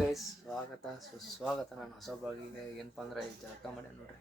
Guys ಸ್ವಾಗತ ಸುಸ್ವಾಗತ ನಾನು ಹೊಸ ಬ್ಲಾಗಿಗೆ. ಏನಪ್ಪ ಅಂದ್ರೆ ಈಗ ಜಳಕ ಮಾಡ್ಯ ನೋಡ್ರಿ.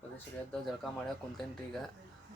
ಪೊಲೀಸರು ಎದ್ದು ಜಳಕ ಮಾಡ್ಯಾಕ ಕುಂತೇನ್ರಿ. ಈಗ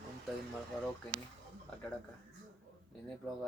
ಕುಂತ ಏನು ಮಾಡ್ಕೊಂಡು ಹೋಗ್ತೀನಿ ಅಡ್ಡಾಡಕ್ಕೆ. ನಿನ್ನೆ ಬ್ಲಾಗ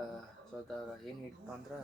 ಸ್ವಲ್ಪ ಏನು ಹಿಡಿಪ ಅಂದ್ರೆ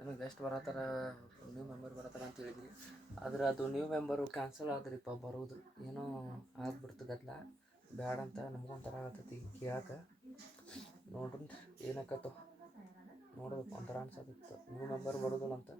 ಏನೋ ಗೆಸ್ಟ್ ಬರತ್ತಾರ, ನ್ಯೂ ಮೆಂಬರ್ ಬರತ್ತಾರ ಅಂತ ಹೇಳಿದ್ವಿ. ಆದ್ರೆ ಅದು ನ್ಯೂ ಮೆಂಬರು ಕ್ಯಾನ್ಸಲ್ ಆದ್ರಿಪ್ಪ ಬರೋದು. ಏನೋ ಆಗ್ಬಿಡ್ತದಲ್ಲ ಬ್ಯಾಡ ಅಂತ ನಮ್ಗೊಂಥರ ಆಗತ್ತೈತಿ ಕೇಳಕ್ಕೆ. ನೋಡ್ರಿ ಏನಾಕತ್ತೋ ನೋಡ್ಬೇಕು, ಒಂಥರ ಅನ್ಸತ್ತಿತ್ತು ನ್ಯೂ ಮೆಂಬರ್ ಬರೋದಿಲ್ಲ ಅಂತ.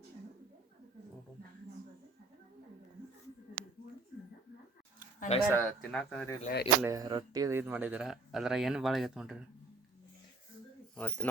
ತಿನ್ನಾಕಂದ್ರೆ ಇಲ್ಲೇ ರೊಟ್ಟಿ ಇದು ಮಾಡಿದ್ರ ಅದ್ರ ಏನು ಭಾಳ ಆಗೈತೆ ನೋಡ್ರಿ.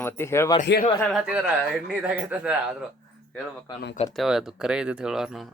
ಮತ್ತೆ ಹೇಳ್ಬಾರ್ದಾತಿದ್ರ ಎಣ್ಣೆ ಇದಾಗೈತದ. ಆದರೂ ಹೇಳ್ಬೇಕ, ನಮ್ಮ ಕರ್ತವ್ಯ ಅದು. ಕರೆ ಇದ್ದಿದ್ದು ಹೇಳೋರು ನಾವು.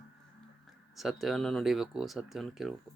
ಸತ್ಯವನ್ನು ನುಡಿಬೇಕು, ಸತ್ಯವನ್ನು ಕೇಳಬೇಕು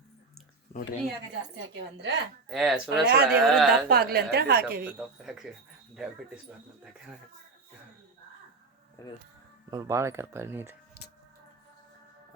ನೋಡ್ರಿ. ಡಯಾಬಿಟಿಸ್ ನೋಡಿ ಭಾಳ ಹಾಕ್ಯಾರಪ್ಪ ನೀರು.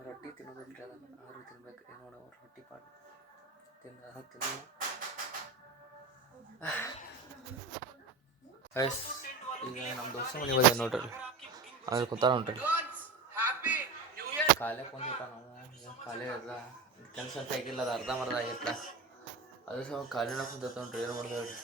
ರೊಟ್ಟಿ ತಿನ್ನೋದಿಲ್ರಿ, ಅದನ್ನು ಆದ್ರೂ ತಿನ್ಬೇಕು. ಏನು ಮಾಡೋರು ರೊಟ್ಟಿ ಪಾಡು ತಿನ್ನ ಗೈಸ್. ಈಗ ನಮ್ಮ ದೋಸ್ತ ಮನೆ ಬಂದ ನೋಡ್ರಿ, ಅಲ್ಲಿ ಕೂತಾರ ನೋಡ್ರಿ. ಕಾಲೇ ಕುಂದಿಟ್ಟ ನಾವು ಕಾಲೇ ಎಲ್ಲ ಕೆಲಸ ಅಂತ ಆಗಿಲ್ಲ, ಅದು ಅರ್ಧಂಬರ್ಧ ಆಗೈತ. ಅದು ಸಹ ಕಾಲಿನ ಕುಂದೈತೆ ನೋಡ್ರಿ. ಏನು ಮಾಡ್ದೇವ್ರಿ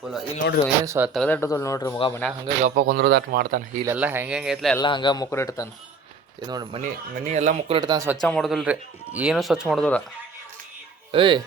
ಫುಲ್. ಇಲ್ಲಿ ನೋಡ್ರಿ ಏನು ತೆಗೆದಿಟ್ಟದಲ್ಲ ನೋಡ್ರಿ ಮಗ. ಮನ್ಯಾಗ ಹಂಗೆ ಗಪ್ಪ ಕುಂದ್ರದಾಟ ಮಾಡ್ತಾನೆ. ಇಲ್ಲೆಲ್ಲ ಹೆಂಗೆ ಐತ್ಲ ಎಲ್ಲ ಹಂಗೆ ಮುಕ್ಕರು ಇಡ್ತಾನೆ. ಇದು ನೋಡಿ ಮನೆ ಎಲ್ಲ ಮುಕ್ಕರು ಇಡ್ತಾನೆ. ಸ್ವಚ್ಛ ಮಾಡೋದಿಲ್ರಿ, ಏನೂ ಸ್ವಚ್ಛ ಮಾಡೋದಿಲ್ಲ. ಏಯ್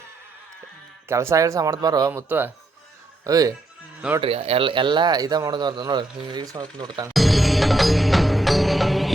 ಕೆಲಸ ಮಾಡ್ತಾರೋ ಮುತ್ತು. ಏಯ್ ನೋಡ್ರಿ ಎಲ್ಲ ಇದ ಮಾಡೋದು ನೋಡ್ರಿ. ಹಿಂಗೆ ರೀಲ್ಸ್ ಮಾಡ್ಕೊಂಡು ನೋಡ್ತಾನೆ.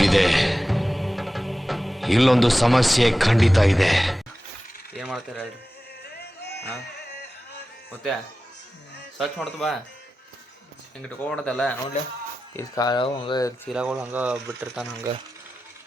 ಇದೆ ಇಲ್ಲೊಂದು ಸಮಸ್ಯೆ ಖಂಡಿತ ಇದೆ. ಏನು ಮಾಡ್ತೀರ ಹೇಳ್ರಿ? ಹಾಂ ಮತ್ತೆ ಸ್ವಚ್ಛ ಮಾಡ್ತು ಬಾ. ಹಿಂಗೆ ಇಟ್ಕೊಬಿಡತ್ತಲ್ಲ ನೋಡ್ಲಿ. ಇಲ್ಲಿ ಕಾಳು ಹಂಗೆ ಚೀಲಗಳು ಹಂಗೆ ಬಿಟ್ಟಿರ್ತಾನೆ ಹಂಗೆ.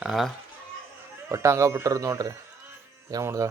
ಹಾಂ ಒಟ್ಟು ಹಂಗೆ ಬಿಟ್ಟಿರೋದು ನೋಡ್ರಿ. ಏನು ಮಾಡ್ದ?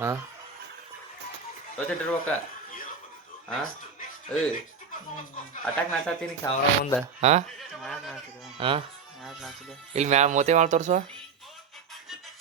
ಹಾಂ ಸ್ವಚ್ಛ ಇಟ್ಟಿರ್ಬೇಕ. ಹಾಂ ಏಯ್ ಅಟ್ಯಾಕ್ ನಾಚಾತೀನಿ ಕ್ಯಾಮ್ರಾ ಮುಂದೆ. ಹಾಂ ಹಾಂ ಇಲ್ಲಿ ಮ್ಯಾ ಮೋತಿ ಮಾಡಿ ತೋರಿಸುವ.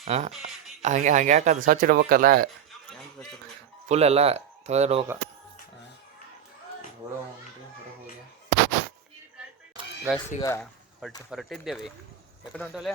ಹಾಂ ಹಂಗೆ ಯಾಕದು ಸ್ವಚ್ಛ ಇಡ್ಬೇಕಲ್ಲ ಫುಲ್ ಎಲ್ಲ ತೆಗೆದಿಡ್ಬೇಕು. ಗೈಸ್ ಈಗ ಹೊರಟಿದ್ದೇವೆ. ಯಾಕಡೆ ಹೊಂಟಲ್ಲ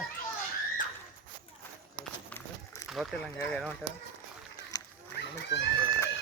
ಗೊತ್ತಿಲ್ಲ ಹಂಗೆ ಹೇಳಿ. ಏನೋ ಹೊಂಟ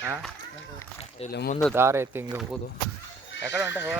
ಹಾಂ ಇಲ್ಲಿ ಮುಂದೆ ದಾರ ಐತಿ, ಹಿಂಗೆ ಹೋಗೋದು. ಯಾಕಡೆ ಹೊಂಟ ಹೋಗ?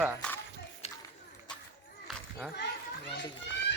ಹಾಂ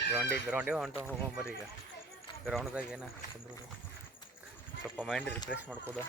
ಗ್ರೌಂಡಿಗೆ ಹೋಗ್ಬರ್ರಿ. ಈಗ ಗ್ರೌಂಡ್ದಾಗ ಏನ ಕುಂದ್ರು ಸ್ವಲ್ಪ ಮೈಂಡ್ ರಿಫ್ರೆಶ್ ಮಾಡ್ಕೋದ.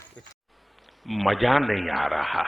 ಮಜಾ ನಹೀ ಆ ರಹಾ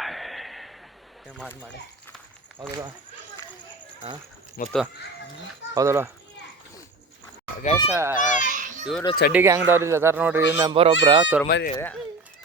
ಹೈ. ಮಾಡಿ ಹೌದಲ್ಲ? ಹಾಂ ಮತ್ತು ಹೌದಲ್ಲ ಗೈಸ. ಇವರು ಚಡ್ಡಿ ಗ್ಯಾಂಗ್ದವ್ರು ಅದಾರ ನೋಡ್ರಿ. ಈ ಮೆಂಬರ್ ಒಬ್ರ ತುರ್ಮರಿ,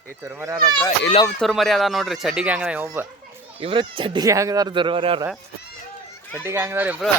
ಈ ತುರ್ಮರಿ ಅವ್ರೊಬ್ರ, ಇಲ್ಲೊಬ್ಬ ತುರ್ಮರಿ ಅದ ನೋಡ್ರಿ ಚಡ್ಡಿ ಗ್ಯಾಂಗ್ನ ಒಬ್ಬ. ಇಬ್ರು ಚಡ್ಡಿ ಗ್ಯಾಂಗ್ದವ್ರು ತುರ್ಮರಿ ಅವ್ರ. ಚಡ್ಡಿ ಗ್ಯಾಂಗ್ದವ್ರು ಇಬ್ರು.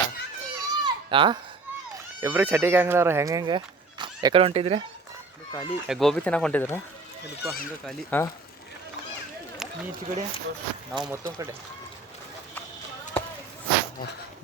ಹಾಂ ಇಬ್ರು ಚಡ್ಡಿ ಗ್ಯಾಂಗ್ದವ್ರು. ಹೆಂಗೆ ಯಾಕಡೆ ಹೊಂಟಿದ್ರಿ? ಖಾಲಿ ಗೋಬಿ ತಿನ್ನಕ್ಕೆ ಹೊಂಟಿದ್ರ? ಹಂಗೆ ಖಾಲಿ. ಹಾಂ ನೀಚ್ ಕಡೆ ನಾವು ಮತ್ತೊಂದು ಕಡೆ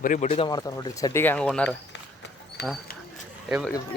ಬರೀ ಬಡಿದ ಮಾಡ್ತಾರೆ ನೋಡ್ರಿ ಚಡ್ಡಿ ಗ್ಯಾಂಗ್ ಒಣ್ಣಾರ. ಹಾಂ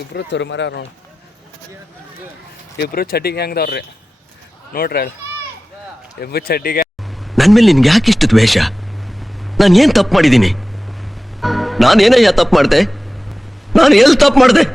ಇಬ್ರು ತುರ್ಮರ ಅವ್ರು ನೋಡಿ. ಇಬ್ರು ಚಡ್ಡಿ ಗ್ಯಾಂಗ್ದವ್ರಿ ನೋಡ್ರಿ. ಅಲ್ಲಿ ಇಬ್ರು ಚಡ್ಡಿ ಗ್ಯಾಂಗ್. ನನ್ನ ಮೇಲೆ ನಿನ್ಗೆ ಯಾಕೆ ಇಷ್ಟು ದ್ವೇಷ? ನಾನು ಏನು ತಪ್ಪು ಮಾಡಿದ್ದೀನಿ? ನಾನೇನಯ್ಯ ತಪ್ಪು ಮಾಡಿದೆ? ನಾನು ಎಲ್ಲಿ ತಪ್ಪು ಮಾಡಿದೆ?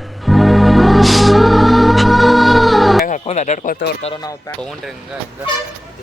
ಹಾಕೊಂಡು ಅಡ್ಡಾಡ್ಕೊತ ಬರ್ತಾರೋ ನಾವು ತೊಗೊಂಡ್ರಿ ಹಿಂಗೆ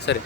ಸರಿ.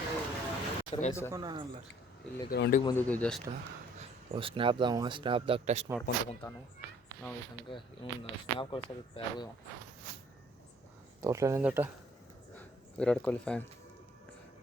ಇಲ್ಲಿ ಗ್ರೌಂಡಿಗೆ ಬಂದಿದ್ವಿ ಜಸ್ಟ್. ಸ್ನ್ಯಾಪ್ದಾಗ ಟೆಸ್ಟ್ ಮಾಡ್ಕೊಂಡು ತಗೊಂತಾನು. ನಾವು ಹಂಗೆ ಇವ್ನು ಸ್ನ್ಯಾಪ್ ಕಳ್ಸೋದಿತ್ತು ಯಾರಿಗೂ. ತೋರ್ಸ್ಲೇನಿಂದಟ ವಿರಾಟ್ ಕೊಹ್ಲಿ ಫ್ಯಾನ್.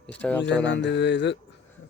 ಇನ್ಸ್ಟಾಗ್ರಾಮ್ ಇದು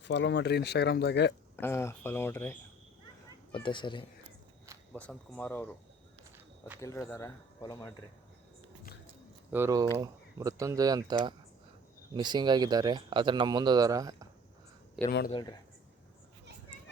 ಫಾಲೋ ಮಾಡಿರಿ ಇನ್ಸ್ಟಾಗ್ರಾಮ್ದಾಗ. ಹಾಂ ಫಾಲೋ ಮಾಡಿರಿ. ಮತ್ತೆ ಸರಿ ಬಸಂತ್ ಕುಮಾರ್ ಅವರು ವಕೀಲರು ಇದ್ದಾರೆ, ಫಾಲೋ ಮಾಡಿರಿ. ಇವರು ಮೃತ್ಯುಂಜಯ್ ಅಂತ ಮಿಸ್ಸಿಂಗ್ ಆಗಿದ್ದಾರೆ, ಆದರೆ ನಮ್ಮ ಮುಂದೆ ಅದಾರ. ಏನು ಮಾಡಿದ್ರಿ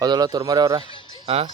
ಹೌದಲ್ಲ ತುರ್ಮರಿ ಅವ್ರ? ಹಾಂ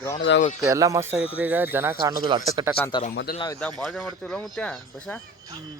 ಗ್ರೌಂಡ್ದಾಗ ಎಲ್ಲ ಮಸ್ತ್ ಆಗೈತ್ರಿ. ಈಗ ಜನ ಕಾಣೋದಿಲ್ಲ, ಅಟ್ಟಕಟ್ಟಕ್ಕೆ ಅಂತಾರೆ. ಮೊದಲು ನಾವು ಇದ್ದಾಗ ಭಾಳ ಜನ ಬರ್ತೀವಲ್ಲ ಮುತ್ಯ ಬಸ.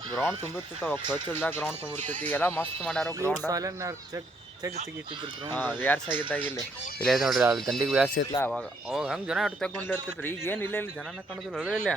ಗ್ರೌಂಡ್ ತುಂಬಿರ್ತಿತ್ತು ಅವಾಗ, ಸ್ವಚ್ಛ ಇಲ್ದಾಗ ಗ್ರೌಂಡ್ ತುಂಬಿರ್ತೈತಿ. ಎಲ್ಲ ಮಸ್ತ್ ಮಾಡ್ಯಾರ ಗ್ರೌಂಡ್. ಹಾಂ ವ್ಯಾರ್ಸ್ ಆಗಿದ್ದಾಗ ಇಲ್ಲಿ ನೋಡ್ರಿ. ಅಲ್ಲಿ ದಂಡಿಗೆ ವ್ಯಾರ್ಸ್ ಐತ್ಲ ಅವಾಗ ಹಂಗೆ ಜನ ಅಟ್ಟು ತಗೊಂಡಿರ್ತಿದ್ರು. ಈಗ ಏನು ಇಲ್ಲ, ಇಲ್ಲಿ ಜನನ ಕಾಣೋದಿಲ್ಲ ಇಲ್ಲ.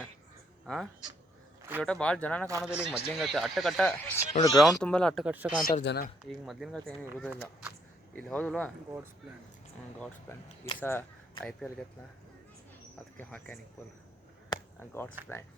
ಹಾಂ ಇಲ್ಲಿ ಒಟ್ಟು ಭಾಳ ಜನನ ಕಾಣೋದಿಲ್ಲ ಈಗ ಮೊದ್ಲಿಂಗತ್ತೆ. ಅಟ್ಟಕಟ್ಟ ನೋಡಿ ಗ್ರೌಂಡ್ ತುಂಬಲ್ಲ ಅಟ್ಟಕಟ್ಟ ಕಾಣ್ತಾರೆ ಜನ. ಈಗ ಮೊದ್ಲಿಂಗತ್ತೆ ಏನು ಇರೋದಿಲ್ಲ ಇಲ್ಲಿ. ಹೌದಲ್ವ? God's plan. ಈ ಸಹ IPL ಇದೆಯಲ್ಲ ಅದಕ್ಕೆ ಹಾಕ್ಯಾನಿ ಫುಲ್ ಗಾಡ್ಸ್ ಪ್ಲ್ಯಾನ್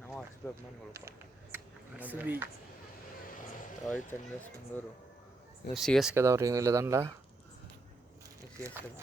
ನಾವು ಅಷ್ಟು ಅಭಿಮಾನಿಗಳಪ್ಪ ರಾಯಲ್ ಚಾಲೆಂಜರ್ಸ್ ಬೆಂಗಳೂರು ನೀವು ಸಿ ಎಸ್ ಕೆದವ್ರಿ ಇಲ್ಲದಲ್ಲ ಸಿ ಎಸ್ ಕೆದ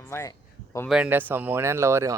ಎಮ್ ಐ ಮುಂಬೈ ಇಂಡಿಯನ್ಸ್ ಮೋನ್ಯಾನ್ ಲವರ್ ಇವ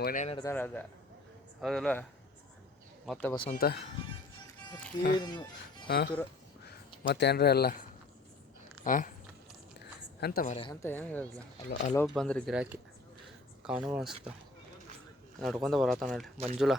ಮೋನ್ಯಾನ್ ಇರ್ತಾರೆ ಅದು ಹೌದಲ್ಲ ಮತ್ತೆ ಬಸವಂತ ಹಾಂ ಮತ್ತೇನ್ರ ಎಲ್ಲ ಹಾಂ ಅಂತ ಮರೆ ಅಂತ ಏನು ಹೇಳಿಲ್ಲ ಅಲೋ ಬಂದ್ರಿ ಗಿರಾಕಿ ಕಾನೂನು ಅನಿಸ್ತು ನಡ್ಕೊಂಡು ಬರತ್ತ ನೋಡ್ರಿ ಮಂಜುಳಾ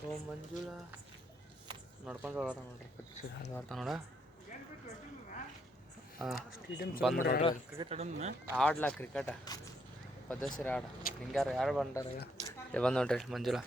ಓ ಮಂಜುಳಾ ನಡ್ಕೊಂಡು ಬರತ್ತ ನೋಡ್ರಿ ಬರ್ತಾ ನೋಡ ಹಾಂ ಬಂದು ನೋಡ್ರಿ ಕ್ರಿಕೆಟ್ ಆಡ್ಲಾ ಕ್ರಿಕೆಟ ಪದ್ಧತಿ ಆಡ ಹಿಂಗಾರು ಯಾರು ಬಂದಾರ ಬಂದು ನೋಡ್ರಿ ಮಂಜುಳಾ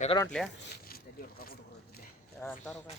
ಯಾಕಡೆ ಹೊಂಟ್ಲಿ ಅಂತ ರೊಕ್ಕ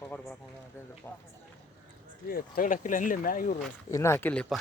ಕೊಟ್ಟು ಬರ್ಕೊಂಡು ಅದೇನಪ್ಪ ತಗಡ್ ಹಾಕಿಲ್ಲ ಅಲ್ಲಿ ಮ್ಯಾಗ ಇವರು ಇನ್ನೂ ಹಾಕಿಲ್ಲಪ್ಪ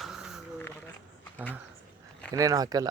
ಹಾಂ ಇನ್ನೇನು ಹಾಕಿಲ್ಲ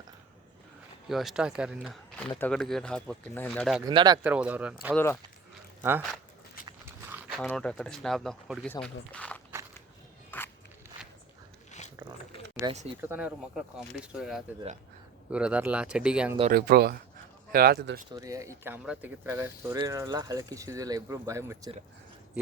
ಇವು ಅಷ್ಟು ಹಾಕ್ಯಾರ ಇನ್ನು ತಗಡು ಗಿಡ ಹಾಕ್ಬೇಕು ಇನ್ನು ಹಿಂದಾಡೆ ಹಾಕ್ತಿರ್ಬೋದು ಅವ್ರನ್ನ ಹೌದಲ್ಲ ಹಾಂ ಹಾಂ ನೋಡ್ರಿ ಆ ಕಡೆ ಸ್ನ್ಯಾಪ್ದು ಹುಡುಗಿ ಸಮ ನೋಡ್ರಿ ಗೈಸ್ ಇಟ್ಟು ತಾನೇ ಅವ್ರ ಮಕ್ಕಳು ಕಾಮಿಡಿ ಸ್ಟೋರಿ ಹೇಳತ್ತಿದ್ರ ಇವ್ರು ಅದಾರಲ್ಲ ಚಡ್ಡಿ ಗ್ಯಾಂಗ್ದವ್ರು ಇಬ್ಬರು ಹೇಳತ್ತಿದ್ರು ಸ್ಟೋರಿ ಈ ಕ್ಯಾಮ್ರಾ ತೆಗಿತ್ರಾಗ ಸ್ಟೋರಿನೆಲ್ಲ ಹಲಕಿಸಿದಿಲ್ಲ ಇಬ್ಬರು ಬಾಯಿ ಮುಚ್ಚಿರ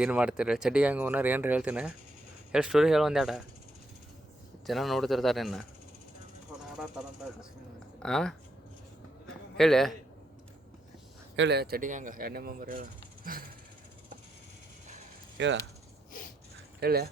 ಏನು ಮಾಡ್ತೀರಿ ಚಡ್ಡಿ ಗ್ಯಾಂಗ್ ಓನರ್ ಏನ್ರ ಹೇಳ್ತೀನಿ ಹೇಳಿ ಸ್ಟೋರಿ ಹೇಳಿ ಒಂದ್ಯಾಡ ಜನ ನೋಡ್ತಿರ್ತಾರೆ ಇನ್ನು ಹಾಂ ಹೇಳಿ ಚಡ್ಡಿ ಗ್ಯಾಂಗ 2ನೇ ಮೆಂಬರ್ ಹೇಳಿ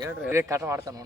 ಹೇಳ್ರಿ ಕಾಟ ಮಾಡ್ತಾನ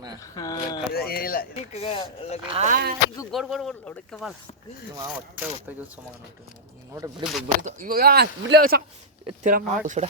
ಒಟ್ಟೆ ಉಪಯೋಗ ಸುಮಾರು ನೋಡ್ರಿ ಬಿಡಿ ಸುಡ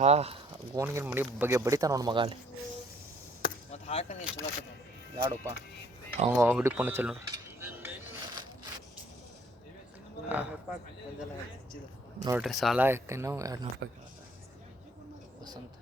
ಹಾ ಗೋಣಿಗಿನ ಮಡಿ ಬಗ್ಗೆ ಬಡಿತಾ ನೋಡಿ ಮಗ ಅಲ್ಲಿ ಯಾಡಪ್ಪ ಅವಂಗ ಹುಡಿ ಪುಣ್ಯ ಚಲ್ ನೋಡ್ರಿ ನೋಡ್ರಿ ಸಾಲ ಯಾಕೇನೋ 200 ರೂಪಾಯಿ ವಸಂತ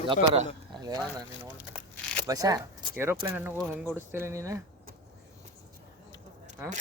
ವ್ಯಾಪಾರ ಅಲ್ಲೇ ನಾನು ನೋಡಿ ಬಸ ಏರೋಪ್ಲೇನ್ ನನಗೂ ಹೆಂಗೆ ಓಡಿಸ್ತೀರ ನೀನು ಹಾಂ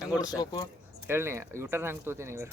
ಹೆಂಗೆ ಓಡಿಸ್ಬೇಕು ಹೇಳಿ ಯೂಟರ್ನ್ ಹೆಂಗೆ ತೋತೀನಿ ಇವರು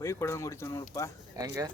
ಬೈಕ್ ಹೊಡೆದಂಗೆ ಹೊಡಿತೀವಿ ನೋಡಪ್ಪ ಹೆಂಗೆ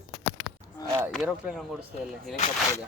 ಏರೋಪ್ಲೇನ್ ಹೆಂಗೆ ಓಡಿಸ್ತೀಯಲ್ಲ ಹೆಲಿಕಾಪ್ಟರ್ ಇದೆ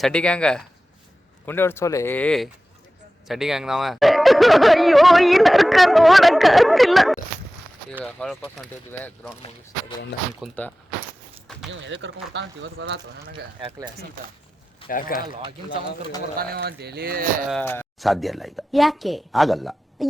ಚಡ್ಡಿಗೆ ಹೆಂಗೆ ಕುಂಡೆ ಹೊಡ್ಸೋಲೆ ಚಡ್ಡಿಗೆ ಹೆಂಗೆ ನಾವ ಈಗ ಹೊಳಪಾಸ್ ಹೊಂಟಿದ್ವಿ ಗ್ರೌಂಡ್ ಮುಗಿಸಿ ಗ್ರೌಂಡ್ ಹಂಗೆ ಕುಂತ ನೀವು ಎದಕ್ಕೆ ಕರ್ಕೊಂಡ್ಬರ್ತಾನಂತ ಇವತ್ತು ಗೊತ್ತಾಯ್ತು ನನಗೆ ಯಾಕಲೆ ಯಾಕೆ ಲಾಗಿನ್ ಸಂಬಂಧ ಕರ್ಕೊಂಡ್ಬರ್ತಾನೆ ಅಂತ ಹೇಳಿ ಸಾಧ್ಯ ಇಲ್ಲ ಈಗ ಯಾಕೆ ಆಗಲ್ಲ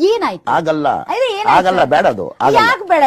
ಏನಾಯ್ತು ಆಗಲ್ಲ ಅದೇ ಏನಾಯ್ತು? ಆಗಲ್ಲ ಬೇಡ ಅದು ಆಗಲ್ಲ ಯಾಕೆ ಬೇಡ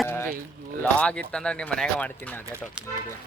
ಲಾಗ್ ಇತ್ತಂದ್ರೆ ನಿಮ್ಮ ಮನ್ಯಾಗ ಮಾಡ್ತೀನಿ ಅದೇ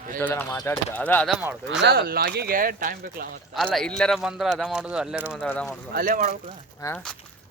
ಇಷ್ಟೊಂದರ ಮಾತಾಡಿದ ಅದ ಮಾಡೋದು ಇಲ್ಲ ಲಾಗಿಗೆ ಟೈಮ್ ಬೇಕಲ್ಲ ಮತ್ತೆ ಅಲ್ಲ ಇಲ್ಲಾರ ಬಂದ್ರೆ ಅದ ಮಾಡೋದು ಅಲ್ಲಾರ ಬಂದ್ರೆ ಅದ ಮಾಡೋದು ಅಲ್ಲೇ ಮಾಡ್ಬೇಕು ಹಾಂ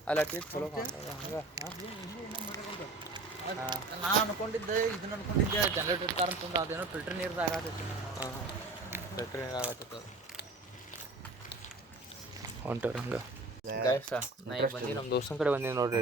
ಅಲ್ಲ ಟೀಚ್ ಚಲೋ ಹಂಗೆ ನಾನು ಅನ್ಕೊಂಡಿದ್ದೆ ಇದನ್ನ ಅನ್ಕೊಂಡಿದ್ದೆ ಜನರೇಟರ್ ಕಾರ್ ಅಂತಂದು ಅದೇನೋ ಫಿಲ್ಟರ್ ನೀರ್ದು ಆಗತ್ತೈತಿ ಹಾಂ ಬೆಟ್ರಿ ಆಗತ್ತ ಹೊಂಟವ್ರಿ ಹಂಗೆ ನಾ ಈಗ ಬಂದು ನಮ್ಮ ದೋಸ್ತನ ಕಡೆ ಬಂದೀನಿ ನೋಡ್ರಿ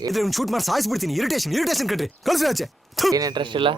ಇದ್ರೆ ಶೂಟ್ ಮಾಡಿ ಸಾಯಿಸ್ಬಿಡ್ತೀನಿ ಇರಿಟೇಷನ್ ಕಣ್ರಿ ಕಳ್ಸಿ ಆಚೆ ಏನು ಇಂಟ್ರೆಸ್ಟ್ ಇಲ್ಲ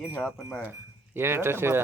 ಏನ್ ಹೇಳಪ್ಪನ್ನ ಏನು ಇಂಟ್ರೆಸ್ಟ್ ಇಲ್ಲ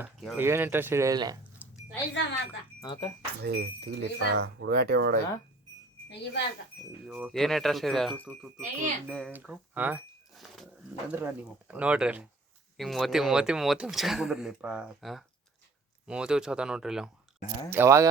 ಏನು ಇಂಟ್ರೆಸ್ಟ್ ಇಲ್ಲ ಹೇಳಿ ಓಕೆ ತಿಗ್ಲಿಪ್ಪ ಹುಡುಗಾಟ ನೋಡ ಏನು ಇಂಟ್ರೆಸ್ಟ್ ಇಲ್ಲ ಹಾಂ ನೋಡ್ರಿ ಹಿಂಗೆ ಮೋತಿ ಕುಂದ್ರಲಿಪ್ಪ ಹಾಂ ಮೂವತ್ತು ಉಚ್ಚೋತ ನೋಡ್ರಿ ಇಲ್ಲ ಯಾವಾಗ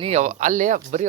ನೀ ಅಲ್ಲೇ ಬರೀ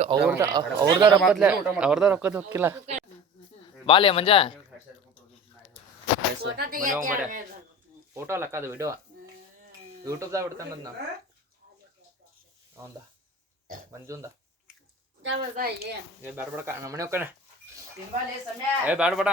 ಅವ್ರದ ರೊಕ್ಕದ ಹೋಗಿಲ್ಲ ಬಾಲೆ ಮಂಜ ಫೋಟೋ ಅಲ್ಲಕ್ಕ ಅದು ವಿಡಿಯೋ ಯೂಟ್ಯೂಬ್ದಾಗ ಬಿಡ್ತಾನ ನಾವು ಅವಂದ ಮಂಜುಂದ ಏ ಬ್ಯಾಡ ಬೇಡ ನಮ್ಮ ಮನೆ ಹೋಗ್ಕಣ ಏ ಬ್ಯಾಡ ಬೇಡ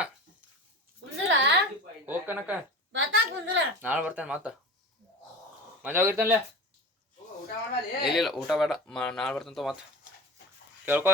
ಹೋಗ್ಕನಕ್ಕ ನಾಳೆ ಬರ್ತೇನೆ ಮತ್ತ ಮಂಜ ಹೋಗಿರ್ತಾನಲ್ಲೇ ಇಲ್ಲ ಊಟ ಬೇಡ ನಾಳೆ ಬರ್ತಂತ ಮತ್ತೆ ಕೇಳ್ಕೊ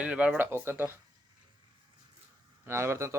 ಇಲ್ಲ ಬೇಡ ಹೋಗ್ಕಂತ ನಾಳೆ ಬರ್ತಂತ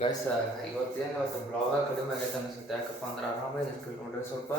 ಗೈಸ್ ಇವತ್ತು ಬ್ಲಾಗ ಕಡಿಮೆ ಆಗೈತೆ ಅನಿಸುತ್ತೆ ಯಾಕಪ್ಪ ಅಂದ್ರೆ ಆರಾಮಾಗಿ ನೋಡ್ರಿ ಸ್ವಲ್ಪ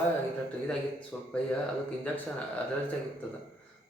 ಇದಾಗಿತ್ತು ಸ್ವಲ್ಪ ಅದಕ್ಕೆ ಇಂಜೆಕ್ಷನ್ ಅಲರ್ಜಿ ಆಗಿರ್ತದೆ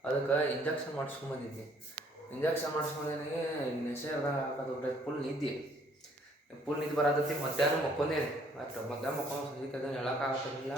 ಅದಕ್ಕೆ ಇಂಜೆಕ್ಷನ್ ಮಾಡಿಸ್ಕೊಂಬಂದಿದ್ವಿ ಇಂಜೆಕ್ಷನ್ ಮಾಡಿಸ್ಕೊಂಡೇನಿ ನೆಸೆದಾಗ ಹಾಕೋದು ಫುಲ್ ನಿದ್ದೆ ಬರತೈತಿ ಮಧ್ಯಾಹ್ನ ಮಕ್ಕೊಂದೇನೆ ಮತ್ತು ಮಧ್ಯಾಹ್ನ ಮಕ್ಕೊಂಡು ಸಂಜೆ ಅದನ್ನು ಹೇಳೋಕ್ಕಾಗತ್ತಿಲ್ಲ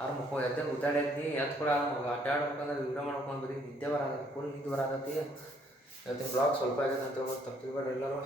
ಆರು ಮಕ್ಕೊಂಡು ಎದ್ದೆ ಉದ್ದಾಡಿದ್ನಿ ಎದ್ದು ಕೂಡ ಅಡ್ಡಾಡ್ಬೇಕಂದ್ರೆ ವಿಡಿಯೋ ಮಾಡ್ಕೊಂಡು ಬರೀ ನಿದ್ದೆ ಬರತೈತಿ ಫುಲ್ ನಿದ್ದೆ ಬರತೈತಿ ಇವತ್ತಿನ ಬ್ಲಾಗ್ ಸ್ವಲ್ಪ ಆಗೈತೆ ಅಂತ ಹೇಳ್ಬೋದು, ತಪ್ಪಿಬೇಡ್ರಿ ಎಲ್ಲರೂ.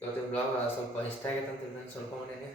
ಇವತ್ತಿನ ಬ್ಲಾಗ್ ಸ್ವಲ್ಪ ಇಷ್ಟ ಆಗೈತೆ ಅಂತ ನಾನು ಸ್ವಲ್ಪ ಮಾಡೀನಿ.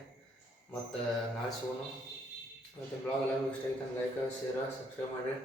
ಮತ್ತು ನಾಳೆ ಸಿಗೋನು. ಇವತ್ತಿನ ಬ್ಲಾಗ್ ಎಲ್ಲರಿಗೂ ಇಷ್ಟ ಆಗೈತೆ ಲೈಕ್, ಶೇರ್, ಸಬ್ಸ್ಕ್ರೈಬ್ ಮಾಡಿರಿ.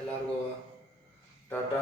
ಎಲ್ಲರಿಗೂ ಟಾಟಾ.